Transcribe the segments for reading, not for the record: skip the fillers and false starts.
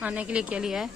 खाने के लिए क्या लिया है?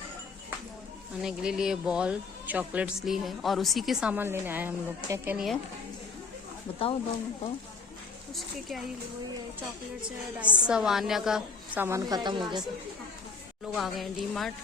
खाने के लिए बॉल, चॉकलेट्स ली है और उसी के सामान लेने आए हम लोग। क्या क्या लिया है बताओ, बताओ। उसके क्या ही वही है, चॉकलेट्स है, डायपर, सब आन्या का सामान खत्म हो गया था। लोग आ गए डी मार्ट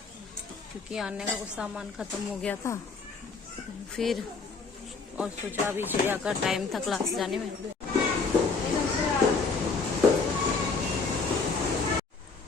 क्योंकि आन्या का कुछ सामान खत्म हो गया था फिर, और सोचा अभी श्रेया का टाइम था क्लास जाने में।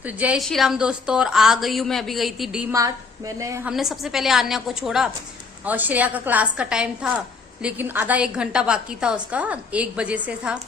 तो जय श्री राम दोस्तों, और आ गई हूँ मैं। अभी गई थी डी मार्ट। हमने सबसे पहले आन्या को छोड़ा और श्रेया का क्लास का टाइम था, लेकिन आधा 1 घंटा बाकी था उसका, 1 बजे से था।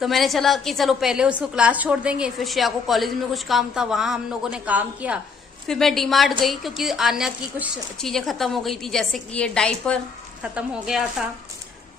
तो मैंने चला कि चलो पहले उसको क्लास छोड़ देंगे, फिर श्रेया को कॉलेज में कुछ काम था, वहां हम लोगों ने काम किया। फिर मैं डी मार्ट गई क्योंकि आन्या की कुछ चीजें खत्म हो गई थी, जैसे कि ये डायपर खत्म हो गया था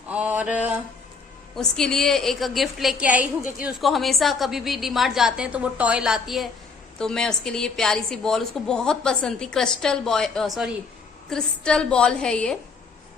और उसके लिए एक गिफ्ट लेके आई हूँ, क्योंकि उसको हमेशा कभी भी डी मार्ट जाते हैं तो वो टॉय लाती है। तो मैं उसके लिए प्यारी सी बॉल, उसको बहुत पसंद थी, क्रिस्टल बॉल है ये,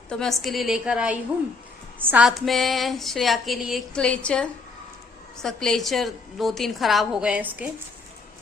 तो मैं उसके लिए लेकर आई हूँ। साथ में श्रेया के लिए क्लेचर 2-3 खराब हो गए इसके,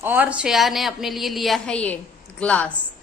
और श्रेया ने अपने लिए लिया है ये ग्लास।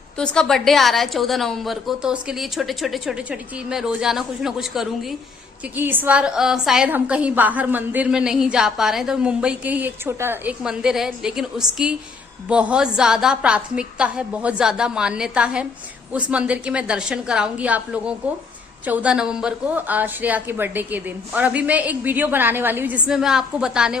तो उसका बर्थडे आ रहा है 14 नवंबर को, तो उसके लिए छोटे छोटी चीज मैं रोजाना कुछ ना कुछ करूंगी, क्योंकि इस बार शायद हम कहीं बाहर मंदिर में नहीं जा पा रहे हैं। तो मुंबई के ही एक मंदिर है, लेकिन उसकी बहुत ज्यादा प्राथमिकता है, बहुत ज्यादा मान्यता है। उस मंदिर के मैं दर्शन कराऊंगी आप लोगों को 14 नवंबर को, श्रेया के बर्थडे के दिन। और अभी मैं एक वीडियो बनाने वाली हूँ जिसमें मैं आपको बताने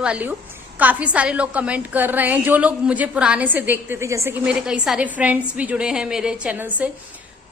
वाली हूँ, काफी सारे लोग कमेंट कर रहे हैं, जो लोग मुझे पुराने से देखते थे, जैसे कि मेरे कई सारे फ्रेंड्स भी जुड़े हैं मेरे चैनल से।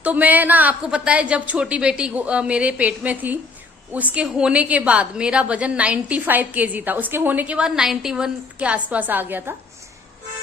तो मैं ना, आपको पता है, जब छोटी बेटी मेरे पेट में थी, उसके होने के बाद मेरा वजन 95 केजी था। उसके होने के बाद 91 के आसपास आ गया था,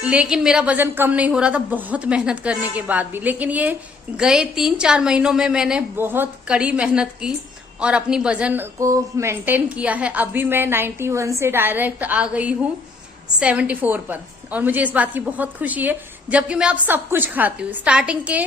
लेकिन मेरा वजन कम नहीं हो रहा था, बहुत मेहनत करने के बाद भी। लेकिन ये गए 3-4 महीनों में मैंने बहुत कड़ी मेहनत की और अपनी वजन को मेंटेन किया है। अभी मैं 91 से डायरेक्ट आ गई हूँ 74 पर, और मुझे इस बात की बहुत खुशी है, जबकि मैं अब सब कुछ खाती हूँ। स्टार्टिंग के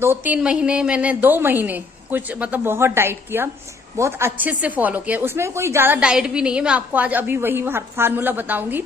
2-3 महीने मैंने 2 महीने कुछ मतलब बहुत डाइट किया, बहुत अच्छे से फॉलो किया। उसमें कोई ज्यादा डाइट भी नहीं है, मैं आपको आज अभी वही फार्मूला बताऊंगी।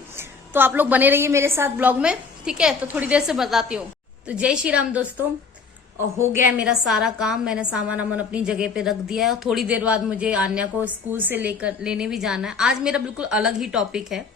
तो आप लोग बने रहिए मेरे साथ ब्लॉग में, ठीक है? तो थोड़ी देर से बताती हूँ। तो जय श्री राम दोस्तों, और हो गया मेरा सारा काम, मैंने सामान अपनी जगह पे रख दिया है। और थोड़ी देर बाद मुझे आन्या को स्कूल से लेने भी जाना है। आज मेरा बिल्कुल अलग ही टॉपिक है।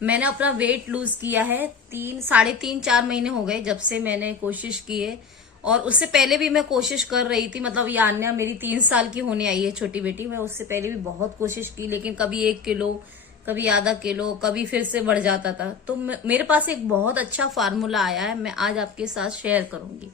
मैंने अपना वेट लूज किया है, 3-4 महीने हो गए जब से मैंने कोशिश की है, और उससे पहले भी मैं कोशिश कर रही थी। मतलब ये आन्या मेरी 3 साल की होने आई है, छोटी बेटी। मैं उससे पहले भी बहुत कोशिश की, लेकिन कभी 1 किलो, कभी आधा किलो, कभी फिर से बढ़ जाता था। तो मेरे पास एक बहुत अच्छा फार्मूला आया है, मैं आज आपके साथ शेयर करूंगी।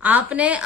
आपने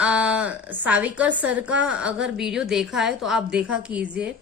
साविकर सर का अगर वीडियो देखा है तो आप देखा कीजिए,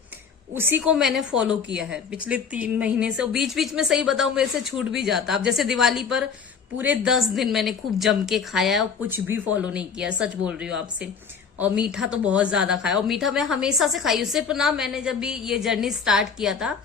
उसी को मैंने फॉलो किया है पिछले 3 महीने से। बीच बीच में, सही बताऊं, मेरे से छूट भी जाता। अब जैसे दिवाली पर पूरे 10 दिन मैंने खूब जम के खाया है और कुछ भी फॉलो नहीं किया, सच बोल रही हूँ आपसे। और मीठा तो बहुत ज्यादा खाया, और मीठा मैं हमेशा से खाई। उससे ना, मैंने जब भी ये जर्नी स्टार्ट किया था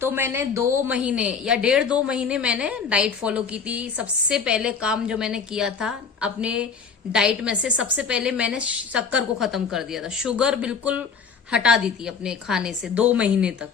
तो मैंने 2 महीने या 1.5-2 महीने मैंने डाइट फॉलो की थी। सबसे पहले काम जो मैंने किया था अपने डाइट में से, सबसे पहले मैंने शक्कर को खत्म कर दिया था। शुगर बिल्कुल हटा दी थी अपने खाने से 2 महीने तक,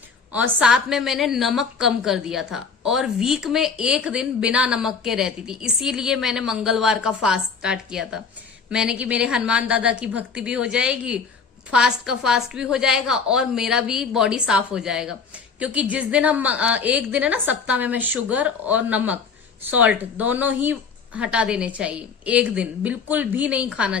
और साथ में मैंने नमक कम कर दिया था, और वीक में 1 दिन बिना नमक के रहती थी। इसीलिए मैंने मंगलवार का फास्ट स्टार्ट किया था। मैंने कि मेरे हनुमान दादा की भक्ति भी हो जाएगी, फास्ट का फास्ट भी हो जाएगा, और मेरा भी बॉडी साफ हो जाएगा। क्योंकि जिस दिन हम 1 दिन है ना सप्ताह में, मैं शुगर और नमक, सॉल्ट दोनों ही हटा देने चाहिए। 1 दिन बिल्कुल भी नहीं खाना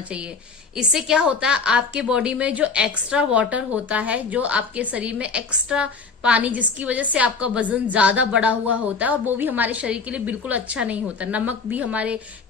चाहिए। इससे क्या होता है, आपके बॉडी में जो एक्स्ट्रा वाटर होता है, जो आपके शरीर में एक्स्ट्रा पानी, जिसकी वजह से आपका वजन ज्यादा बढ़ा हुआ होता है, और वो भी हमारे शरीर के लिए बिल्कुल अच्छा नहीं होता।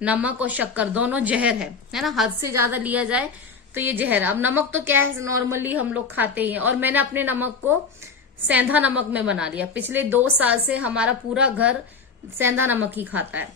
नमक और शक्कर दोनों जहर है ना? हद से ज्यादा लिया जाए तो ये जहर है। अब नमक तो क्या है, नॉर्मली हम लोग खाते ही हैं, और मैंने अपने नमक को सेंधा नमक में बना लिया। पिछले 2 साल से हमारा पूरा घर सेंधा नमक ही खाता है,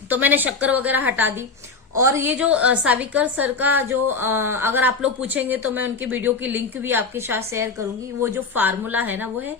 तो मैंने शक्कर वगैरह हटा दी। और ये जो साविकर सर का जो अगर आप लोग पूछेंगे तो मैं उनके वीडियो की लिंक भी आपके साथ शेयर करूंगी। वो जो फार्मूला है ना, वो है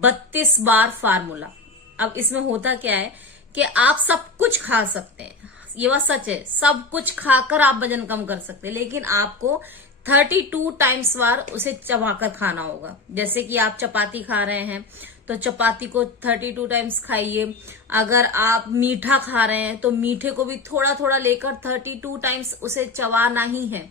32 बार फार्मूला। अब इसमें होता क्या है कि आप सब कुछ खा सकते हैं, ये बात सच है, सब कुछ खाकर आप वजन कम कर सकते हैं, लेकिन आपको 32 टाइम्स बार उसे चबाकर खाना होगा। जैसे कि आप चपाती खा रहे हैं तो चपाती को 32 टाइम्स खाइए। अगर आप मीठा खा रहे हैं तो मीठे को भी थोड़ा थोड़ा लेकर 32 टाइम्स उसे चबाना ही है।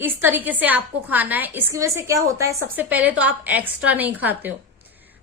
इस तरीके से आपको खाना है। इसकी वजह से क्या होता है, सबसे पहले तो आप एक्स्ट्रा नहीं खाते हो,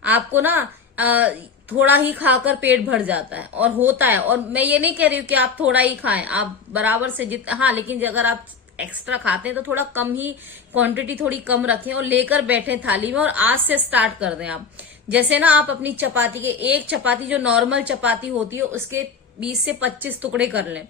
आपको ना थोड़ा ही खाकर पेट भर जाता है और होता है। और मैं ये नहीं कह रही हूँ कि आप थोड़ा ही खाएं, आप बराबर से हाँ, लेकिन अगर आप एक्स्ट्रा खाते हैं तो थोड़ा कम ही क्वांटिटी थोड़ी कम रखें और लेकर बैठे थाली में और आज से स्टार्ट कर दें आप। जैसे ना आप अपनी चपाती के, एक चपाती जो नॉर्मल चपाती होती है उसके 20 से 25 टुकड़े कर लें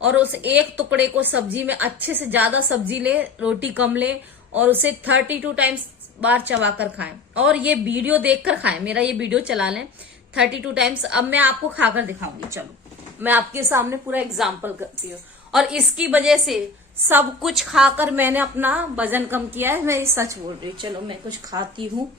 और उस एक टुकड़े को सब्जी में अच्छे से ज्यादा सब्जी ले, रोटी कम ले और उसे 32 टाइम्स बार चबाकर खाएं। और ये वीडियो देखकर खाएं, मेरा ये वीडियो चला लें 32 टाइम्स। अब मैं आपको खाकर दिखाऊंगी, चलो मैं आपके सामने पूरा एग्जाम्पल करती हूँ। और इसकी वजह से सब कुछ खाकर मैंने अपना वजन कम किया है, मैं ये सच बोल रही हूँ। चलो मैं कुछ खाती हूँ।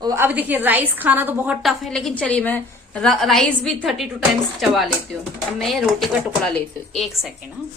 अब देखिए राइस खाना तो बहुत टफ है, लेकिन चलिए मैं राइस भी 32 टाइम्स चबा लेती हूँ। अब मैं रोटी का टुकड़ा लेती हूँ, 1 सेकेंड। हाँ,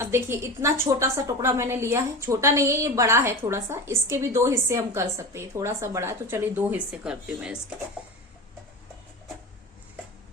अब देखिए इतना छोटा सा टुकड़ा मैंने लिया है, छोटा नहीं है ये, बड़ा है थोड़ा सा। इसके भी 2 हिस्से हम कर सकते हैं, थोड़ा सा बड़ा है तो चलिए 2 हिस्से करती हूँ मैं इसके।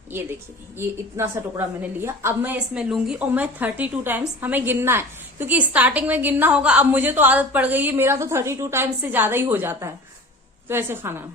ये देखिए ये इतना सा टुकड़ा मैंने लिया। अब मैं इसमें लूंगी और मैं 32 टाइम्स, हमें गिनना है क्योंकि स्टार्टिंग में गिनना होगा। अब मुझे तो आदत पड़ गई है, मेरा तो 32 टाइम्स से ज्यादा ही हो जाता है, तो ऐसे खाना।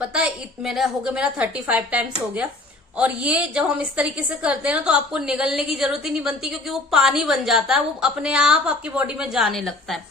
पता है मेरा हो गया, मेरा 35 टाइम्स हो गया। और ये जब हम इस तरीके से करते हैं ना तो आपको निगलने की जरूरत ही नहीं बनती, क्योंकि वो पानी बन जाता है, वो अपने आप आपकी बॉडी में जाने लगता है।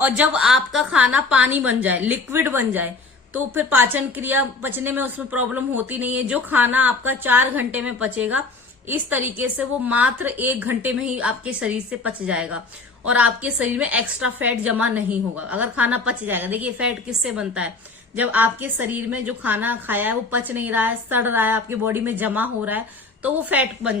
और जब आपका खाना पानी बन जाए, लिक्विड बन जाए, तो फिर पाचन क्रिया, पचने में उसमें प्रॉब्लम होती नहीं है। जो खाना आपका 4 घंटे में पचेगा, इस तरीके से वो मात्र 1 घंटे में ही आपके शरीर से पच जाएगा और आपके शरीर में एक्स्ट्रा फैट जमा नहीं होगा अगर खाना पच जाएगा। देखिए फैट किससे बनता है, जब आपके शरीर में जो खाना खाया है वो पच नहीं रहा है, सड़ रहा है, आपकी बॉडी में जमा हो रहा है, तो वो फैट बन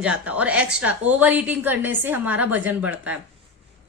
जाता है। और एक्स्ट्रा ओवर ईटिंग करने से हमारा वजन बढ़ता है।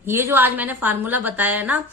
ये जो आज मैंने फार्मूला बताया है ना,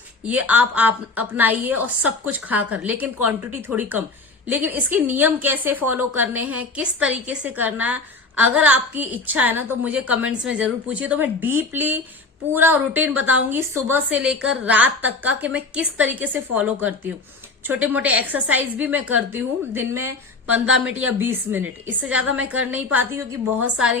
ये आप अपनाइए और सब कुछ खाकर, लेकिन क्वांटिटी थोड़ी कम। लेकिन इसके नियम कैसे फॉलो करने हैं, किस तरीके से करना है, अगर आपकी इच्छा है ना तो मुझे कमेंट्स में जरूर पूछिए, तो मैं डीपली पूरा रूटीन बताऊंगी सुबह से लेकर रात तक का, कि मैं किस तरीके से फॉलो करती हूँ। छोटे मोटे एक्सरसाइज भी मैं करती हूँ, दिन में 15 मिनट या 20 मिनट, इससे ज्यादा मैं कर नहीं पाती क्योंकि बहुत सारे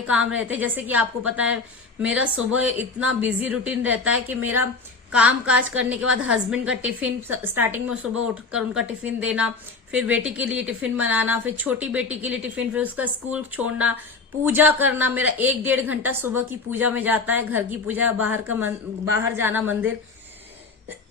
काम रहते हैं। जैसे कि आपको पता है मेरा सुबह इतना बिजी रूटीन रहता है कि मेरा काम काज करने के बाद हस्बैंड का टिफिन, स्टार्टिंग में सुबह उठकर उनका टिफिन देना, फिर बेटी के लिए टिफिन बनाना, फिर छोटी बेटी के लिए टिफिन, फिर उसका स्कूल छोड़ना, पूजा करना। मेरा 1-1.5 घंटा सुबह की पूजा में जाता है, घर की पूजा, बाहर जाना मंदिर,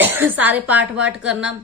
सारे पाठ वाठ करना।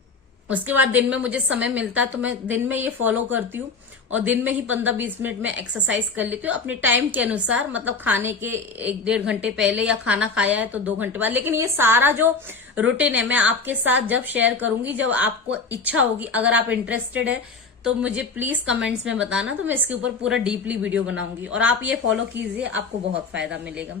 उसके बाद दिन में मुझे समय मिलता है तो मैं दिन में ये फॉलो करती हूँ और दिन में ही 15-20 मिनट में एक्सरसाइज कर लेती हूँ अपने टाइम के अनुसार, मतलब खाने के 1-1.5 घंटे पहले या खाना खाया है तो 2 घंटे बाद। लेकिन ये सारा जो रूटीन है मैं आपके साथ जब शेयर करूंगी, जब आपको इच्छा होगी, अगर आप इंटरेस्टेड है तो मुझे प्लीज कमेंट्स में बताना, तो मैं इसके ऊपर पूरा डीपली वीडियो बनाऊंगी और आप ये फॉलो कीजिए, आपको बहुत फायदा मिलेगा।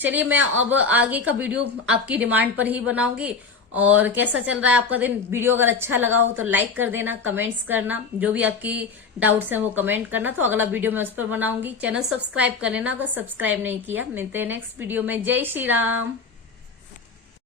चलिए मैं अब आगे का वीडियो आपकी डिमांड पर ही बनाऊंगी। और कैसा चल रहा है आपका दिन, वीडियो अगर अच्छा लगा हो तो लाइक कर देना, कमेंट्स करना, जो भी आपकी डाउट्स हैं वो कमेंट करना, तो अगला वीडियो मैं उस पर बनाऊंगी। चैनल सब्सक्राइब कर लेना अगर सब्सक्राइब नहीं किया। मिलते हैं नेक्स्ट वीडियो में। जय श्री राम।